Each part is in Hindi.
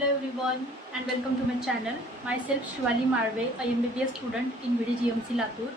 Hello everyone and welcome to my channel. Myself Shivali Marve, I am MBBS student in VDGMC Latur.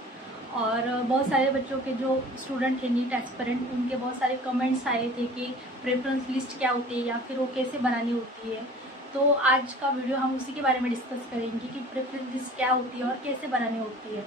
और बहुत सारे बच्चों के जो स्टूडेंट हैं नीट एस्पिरेंट, उनके बहुत सारे कमेंट्स आए थे कि प्रेफरेंस लिस्ट क्या होती है या फिर वो कैसे बनानी होती है। तो आज का वीडियो हम उसी के बारे में डिस्कस करेंगे कि प्रेफरेंस लिस्ट क्या होती है और कैसे बनानी होती है।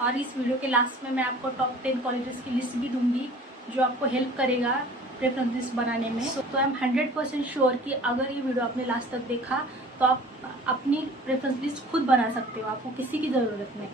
और इस वीडियो के लास्ट में मैं आपको टॉप 10 कॉलेजेस की लिस्ट भी दूंगी जो आपको हेल्प करेगा प्रेफरेंस लिस्ट बनाने में। तो आई एम 100% श्योर कि अगर ये वीडियो आपने लास्ट तक देखा तो आप अपनी प्रेफरेंस लिस्ट खुद बना सकते हो, आपको किसी की ज़रूरत नहीं।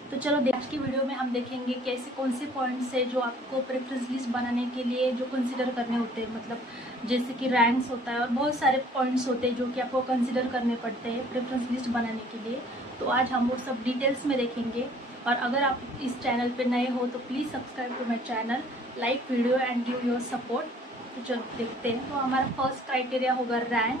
तो चलो आज की वीडियो में हम देखेंगे कि ऐसे कौन से पॉइंट्स है जो आपको प्रेफरेंस लिस्ट बनाने के लिए जो कंसिडर करने होते हैं, मतलब जैसे कि रैंक्स होता है और बहुत सारे पॉइंट्स होते हैं जो कि आपको कंसिडर करने पड़ते हैं प्रेफरेंस लिस्ट बनाने के लिए। तो आज हम वो सब डिटेल्स में देखेंगे। और अगर आप इस चैनल पे नए हो तो please subscribe to my channel, like video and give your support. तो चलो देखते हैं। तो हमारा फर्स्ट क्राइटेरिया होगा रैंक।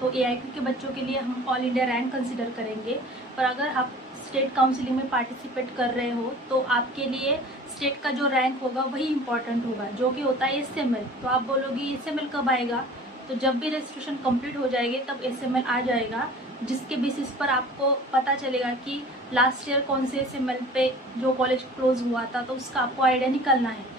तो एआईक्यू के बच्चों के लिए हम ऑल इंडिया रैंक कंसिडर करेंगे। पर अगर आप स्टेट काउंसिलिंग में पार्टिसिपेट कर रहे हो तो आपके लिए स्टेट का जो रैंक होगा वही इम्पॉर्टेंट होगा, जो कि होता है एसएमएल। तो आप बोलोगे एसएमएल कब आएगा? तो जब भी रजिस्ट्रेशन कंप्लीट हो जाएगी तब एसएमएल आ जाएगा, जिसके बेसिस पर आपको पता चलेगा कि लास्ट ईयर कौन से एसएमएल पे जो कॉलेज क्लोज हुआ था, तो उसका आपको आइडिया निकालना है।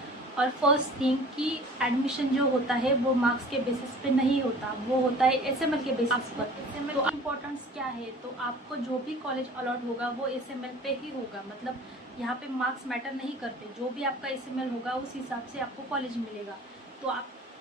और फर्स्ट थिंग कि एडमिशन जो होता है वो मार्क्स के बेसिस पे नहीं होता, वो होता है एसएमएल के बेसिस पर। एसएमएल का इम्पोर्टेंस क्या है? तो आपको जो भी कॉलेज अलॉट होगा वो एसएमएल पे ही होगा, मतलब यहाँ पे मार्क्स मैटर नहीं करते। जो भी आपका एसएमएल होगा उस हिसाब से आपको कॉलेज मिलेगा। तो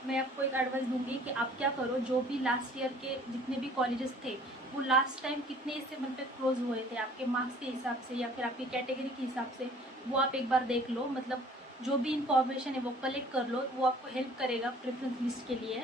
मैं आपको एक एडवाइस दूंगी कि आप क्या करो, जो भी लास्ट ईयर के जितने भी कॉलेजेस थे वो लास्ट टाइम कितने एसएमएल पे क्लोज हुए थे आपके मार्क्स के हिसाब से या फिर आपकी कैटेगरी के हिसाब से, वो आप एक बार देख लो। मतलब जो भी इंफॉर्मेशन है वो कलेक्ट कर लो, वो आपको हेल्प करेगा प्रेफरेंस लिस्ट के लिए।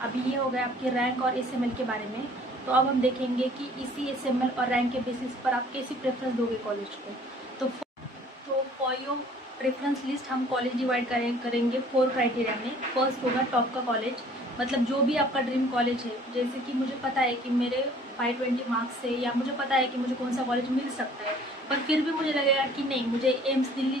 अभी ये हो गया आपके रैंक और एसएमएल के बारे में। तो अब हम देखेंगे कि इसी एसएमएल और रैंक के बेसिस पर आप कैसी प्रेफरेंस दोगे कॉलेज को। तो फॉर योर प्रेफरेंस लिस्ट हम कॉलेज डिवाइड करेंगे 4 क्राइटेरिया में। फर्स्ट होगा टॉप का कॉलेज, मतलब जो भी आपका ड्रीम कॉलेज है। जैसे कि मुझे पता है कि मेरे 520 मार्क्स से, या मुझे पता है कि मुझे कौन सा कॉलेज मिल सकता है, पर फिर भी मुझे लगेगा कि नहीं, मुझे एम्स दिल्ली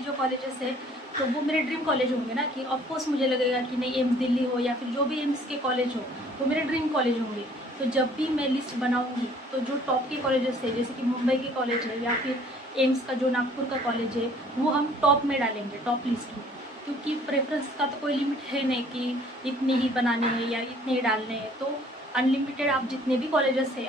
जो कॉलेजेस है तो वो मेरे ड्रीम कॉलेज होंगे ना। कि ऑफकोर्स मुझे लगेगा कि नहीं, एम्स दिल्ली हो या फिर जो भी एम्स के कॉलेज हो वो मेरे ड्रीम कॉलेज होंगे। तो जब भी मैं लिस्ट बनाऊंगी तो जो टॉप के कॉलेजेस है, जैसे कि मुंबई के कॉलेज है या फिर एम्स का जो नागपुर का कॉलेज है, वो हम टॉप में डालेंगे, टॉप लिस्ट में। क्योंकि प्रेफरेंस का तो कोई लिमिट है नहीं कि इतने ही बनाने हैं या इतने ही डालने हैं। तो अनलिमिटेड आप जितने भी कॉलेजेस हैं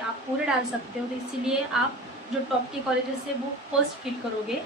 आप पूरे डाल सकते हो। तो इसीलिए आप जो टॉप के कॉलेजेस है वो फर्स्ट फिल करोगे।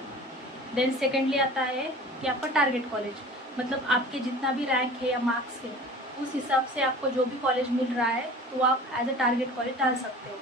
देन सेकेंडली आता है कि आपका टारगेट कॉलेज, मतलब आपके जितना भी रैंक है या मार्क्स है उस हिसाब से आपको जो भी कॉलेज मिल रहा है तो आप एज अ टारगेट कॉलेज डाल सकते हो।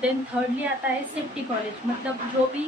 देन थर्डली आता है सेफ्टी कॉलेज, मतलब जो भी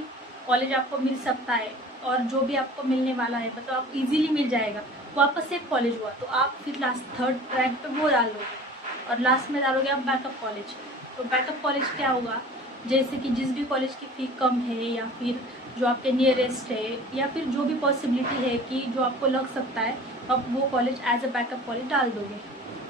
कॉलेज आपको मिल सकता है और जो भी आपको मिलने वाला है, मतलब आप इजीली मिल जाएगा, वो आपका सेफ कॉलेज हुआ, तो आप फिर लास्ट थर्ड रैंक पे वो डाल दोगे। और लास्ट में डालोगे आप बैकअप कॉलेज। तो बैकअप कॉलेज क्या होगा? जैसे कि जिस भी कॉलेज की फ़ी कम है या फिर जो आपके नियरेस्ट है या फिर जो भी पॉसिबिलिटी है कि जो आपको लग सकता है, तो आप वो college as a backup college डाल दोगे।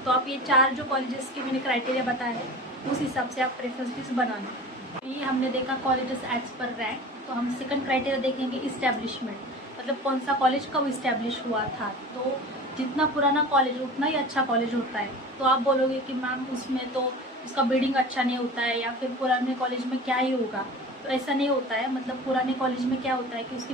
तो आप ये 4 जो कॉलेजेस के मैंने क्राइटेरिया बताया है उस हिसाब से आप प्रेफरेंस लिस्ट बनाना। ये हमने देखा कॉलेजेस एज पर रैंक। तो हम सेकंड क्राइटेरिया देखेंगे इस्टेब्लिशमेंट, मतलब कौन सा कॉलेज कब इस्टेब्लिश हुआ था। तो जितना पुराना कॉलेज उतना ही अच्छा कॉलेज होता है। तो आप बोलोगे कि मैम उसमें तो उसका बिल्डिंग अच्छा नहीं होता है या फिर पुराने कॉलेज में क्या ही होगा। तो ऐसा नहीं होता है। मतलब पुराने कॉलेज में क्या होता है कि उसकी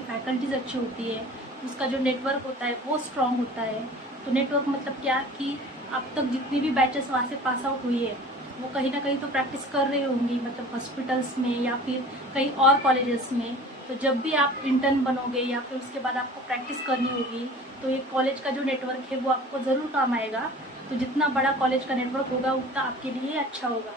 फैकल्टीज़ अच्छी होती है, उसका जो नेटवर्क होता है वो स्ट्रॉन्ग होता है। तो नेटवर्क मतलब क्या कि अब तक जितनी भी बैचेस वहाँ से पास आउट हुई है वो कहीं ना कहीं तो प्रैक्टिस कर रही होंगी, मतलब हॉस्पिटल्स में या फिर कहीं और कॉलेजेस में। तो जब भी आप इंटर्न बनोगे या फिर उसके बाद आपको प्रैक्टिस करनी होगी तो ये कॉलेज का जो नेटवर्क है वो आपको ज़रूर काम आएगा। तो जितना बड़ा कॉलेज का नेटवर्क होगा उतना आपके लिए अच्छा होगा।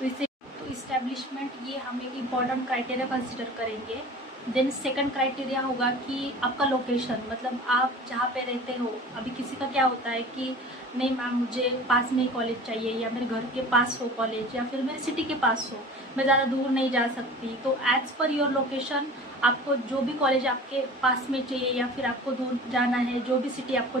तो इस्टेब्लिशमेंट ये हम एक इम्पॉर्टेंट क्राइटेरिया कंसिडर करेंगे। देन सेकंड क्राइटेरिया होगा कि आपका लोकेशन, मतलब आप जहाँ पे रहते हो। अभी किसी का क्या होता है कि नहीं मैम मुझे पास में ही कॉलेज चाहिए, या मेरे घर के पास हो कॉलेज, या फिर मेरे सिटी के पास हो, मैं ज़्यादा दूर नहीं जा सकती। तो एज पर योर लोकेशन आपको जो भी कॉलेज आपके पास में चाहिए या फिर आपको दूर जाना है, जो भी सिटी आपको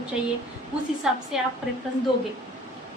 चाहिए उस हिसाब से आप प्रेफरेंस दोगे।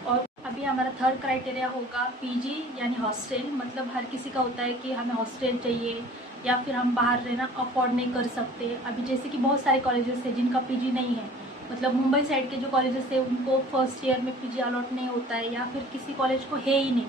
और अभी हमारा थर्ड क्राइटेरिया होगा पीजी यानी हॉस्टल, मतलब हर किसी का होता है कि हमें हॉस्टल चाहिए या फिर हम बाहर रहना अफोर्ड नहीं कर सकते। अभी जैसे कि बहुत सारे कॉलेजेस हैं जिनका पीजी नहीं है, मतलब मुंबई साइड के जो कॉलेजेस है उनको फर्स्ट ईयर में पीजी अलॉट नहीं होता है या फिर किसी कॉलेज को है ही नहीं।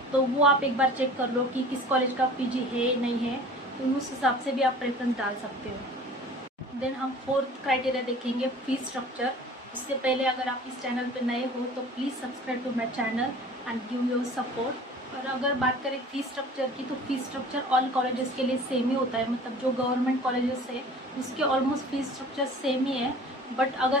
तो वो आप एक बार चेक कर लो कि किस कॉलेज का पीजी है नहीं है, तो उस हिसाब से भी आप प्रेफरेंस डाल सकते हो। देन हम फोर्थ क्राइटेरिया देखेंगे, फीस स्ट्रक्चर। उससे पहले अगर आप इस चैनल पर नए हो तो please subscribe to my channel and give your support. और अगर बात करें फीस स्ट्रक्चर की, तो फीस स्ट्रक्चर ऑल कॉलेजेस के लिए सेम ही होता है, मतलब जो गवर्नमेंट कॉलेजेस है उसके ऑलमोस्ट फीस स्ट्रक्चर सेम ही है। बट अगर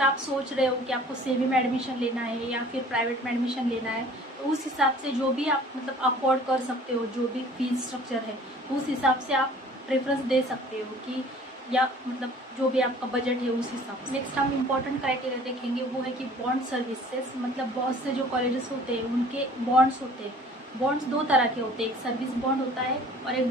आप सोच रहे हो कि आपको सेमी में एडमिशन लेना है या फिर प्राइवेट में एडमिशन लेना है, तो उस हिसाब से जो भी आप मतलब अफोर्ड कर सकते हो, जो भी फीस स्ट्रक्चर है उस हिसाब से आप प्रेफरेंस दे सकते हो कि, या मतलब जो भी आपका बजट है उस हिसाब से। नेक्स्ट हम इम्पोर्टेंट क्राइटेरिया देखेंगे, वो है कि बॉन्ड सर्विसेज। मतलब बहुत से जो कॉलेजेस होते हैं उनके बॉन्ड्स होते हैं। बॉन्ड्स दो तरह के होते हैं, एक सर्विस बॉन्ड होता है और एक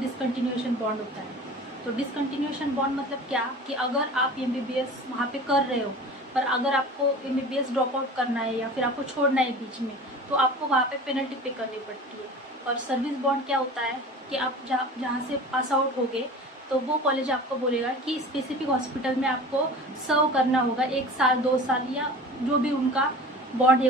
डिसकंटिन्यूएशन बॉन्ड होता है। तो डिसकंटिन्यूएशन बॉन्ड मतलब क्या, कि अगर आप एमबीबीएस वहाँ पे कर रहे हो, पर अगर आपको एमबीबीएस ड्रॉप आउट करना है या फिर आपको छोड़ना है बीच में, तो आपको वहाँ पे पेनल्टी पे करनी पड़ती है। और सर्विस बॉन्ड क्या होता है कि आप जहाँ से पास आउट हो गए, तो वो कॉलेज आपको बोलेगा कि स्पेसिफिक हॉस्पिटल में आपको सर्व करना होगा 1 साल 2 साल या जो भी उनका बॉन्ड है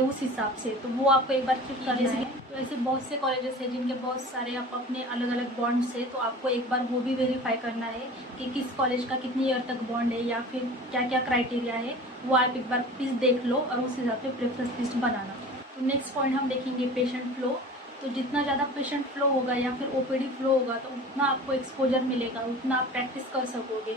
उस हिसाब से। तो वो आपको एक बार चेक करना है। तो ऐसे बहुत से कॉलेजेस हैं जिनके बहुत सारे आप अपने अलग अलग बॉन्ड्स है, तो आपको एक बार वो भी वेरीफाई करना है कि किस कॉलेज का कितनी ईयर तक बॉन्ड है या फिर क्या क्या क्राइटेरिया है, वो आप एक बार प्लीज़ देख लो और उस हिसाब से प्रेफरेंस लिस्ट बनाना। तो नेक्स्ट पॉइंट हम देखेंगे पेशेंट फ्लो। तो जितना ज़्यादा पेशेंट फ्लो होगा या फिर ओपीडी फ्लो होगा, तो उतना आपको एक्सपोजर मिलेगा, उतना आप प्रैक्टिस कर सकोगे।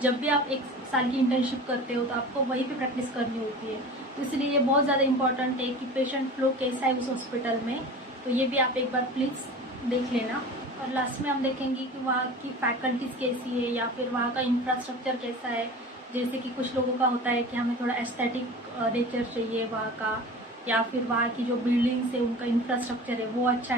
जब भी आप 1 साल की इंटर्नशिप करते हो तो आपको वहीं पे प्रैक्टिस करनी होती है, तो इसलिए ये बहुत ज़्यादा इंपॉर्टेंट है कि पेशेंट फ्लो कैसा है उस हॉस्पिटल में। तो ये भी आप एक बार प्लीज़ देख लेना। और लास्ट में हम देखेंगे कि वहाँ की फैकल्टीज़ कैसी है या फिर वहाँ का इंफ्रास्ट्रक्चर कैसा है। जैसे कि कुछ लोगों का होता है कि हमें थोड़ा एस्थेटिक नेचर चाहिए वहाँ का, या फिर वहाँ की जो बिल्डिंग्स है उनका इंफ्रास्ट्रक्चर है वो अच्छा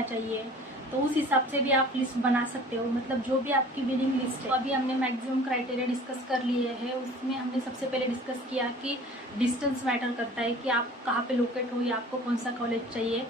चाहिए, तो उस हिसाब से भी आप लिस्ट बना सकते हो। मतलब जो भी आपकी बिलिंग लिस्ट है। अभी हमने मैक्सिमम क्राइटेरिया डिस्कस कर लिए हैं। उसमें हमने सबसे पहले डिस्कस किया कि डिस्टेंस मैटर करता है, कि आप कहाँ पे लोकेट हो या आपको कौन सा कॉलेज चाहिए।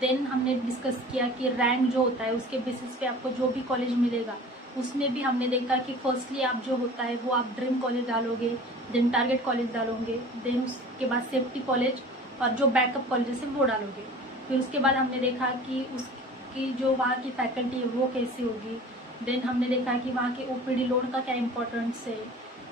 देन हमने डिस्कस किया कि रैंक जो होता है उसके बेसिस पे आपको जो भी कॉलेज मिलेगा, उसमें भी हमने देखा कि फर्स्टली आप जो होता है वो आप ड्रीम कॉलेज डालोगे, देन टारगेट कॉलेज डालोगे, देन उसके बाद सेफ्टी कॉलेज और जो बैकअप कॉलेजेस है वो डालोगे। फिर उसके बाद हमने देखा कि उसकी जो वहाँ की फैकल्टी है वो कैसी होगी। देन हमने देखा कि वहाँ के ओपीडी लोड का क्या इंपॉर्टेंस है,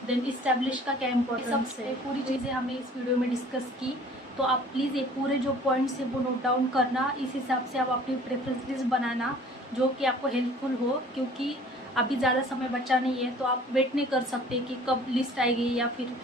देन इस्टेब्लिश का क्या इंपॉर्टेंस है। पूरी चीज़ें हमने इस वीडियो में डिस्कस की। तो आप प्लीज़ ये पूरे जो पॉइंट्स है वो नोट डाउन करना, इस हिसाब से आप अपनी प्रेफरेंस लिस्ट बनाना जो कि आपको हेल्पफुल हो। क्योंकि अभी ज़्यादा समय बचा नहीं है, तो आप वेट नहीं कर सकते कि कब लिस्ट आएगी या फिर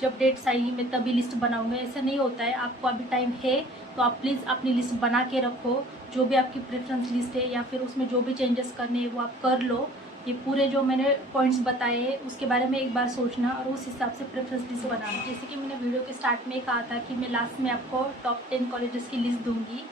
जब डेट्स आएगी मैं तभी लिस्ट बनाऊंगा, ऐसा नहीं होता है। आपको अभी टाइम है, तो आप प्लीज़ अपनी लिस्ट बना के रखो। जो भी आपकी प्रेफरेंस लिस्ट है या फिर उसमें जो भी चेंजेस करने हैं वो आप कर लो। ये पूरे जो मैंने पॉइंट्स बताए हैं उसके बारे में एक बार सोचना और उस हिसाब से प्रेफरेंस लिस्ट बनाना। जैसे कि मैंने वीडियो के स्टार्ट में कहा था कि मैं लास्ट में आपको टॉप 10 कॉलेजेस की लिस्ट दूंगी।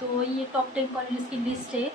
तो ये टॉप 10 कॉलेजेस की लिस्ट है,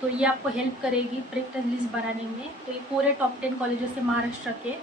तो ये आपको हेल्प करेगी प्रेफरेंस लिस्ट बनाने में। तो ये पूरे टॉप 10 कॉलेजेस है महाराष्ट्र के।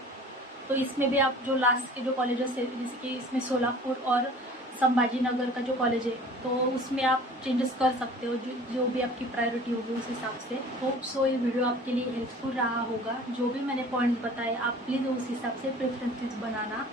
तो इसमें भी आप जो लास्ट के जो कॉलेजेस है, जैसे कि इसमें सोलापुर और संभाजी नगर का जो कॉलेज है, तो उसमें आप चेंजेस कर सकते हो, जो भी आपकी प्रायोरिटी होगी उस हिसाब से। होप सो ये वीडियो आपके लिए हेल्पफुल रहा होगा। जो भी मैंने पॉइंट्स बताए आप प्लीज़ उस हिसाब से प्रेफरेंस लिस्ट बनाना।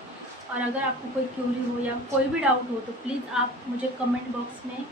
और अगर आपको कोई क्यूरी हो या कोई भी डाउट हो तो प्लीज़ आप मुझे कमेंट बॉक्स में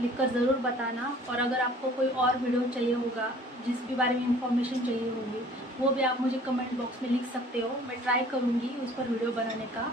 लिखकर ज़रूर बताना। और अगर आपको कोई और वीडियो चाहिए होगा, जिस भी बारे में इंफॉर्मेशन चाहिए होगी, वो भी आप मुझे कमेंट बॉक्स में लिख सकते हो। मैं ट्राई करूँगी उस पर वीडियो बनाने का।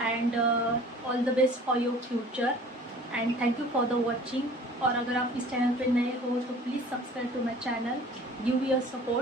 And all the best for your future and thank you for the watching. और अगर आप इस चैनल पर नए हो तो please subscribe to my channel, give your support.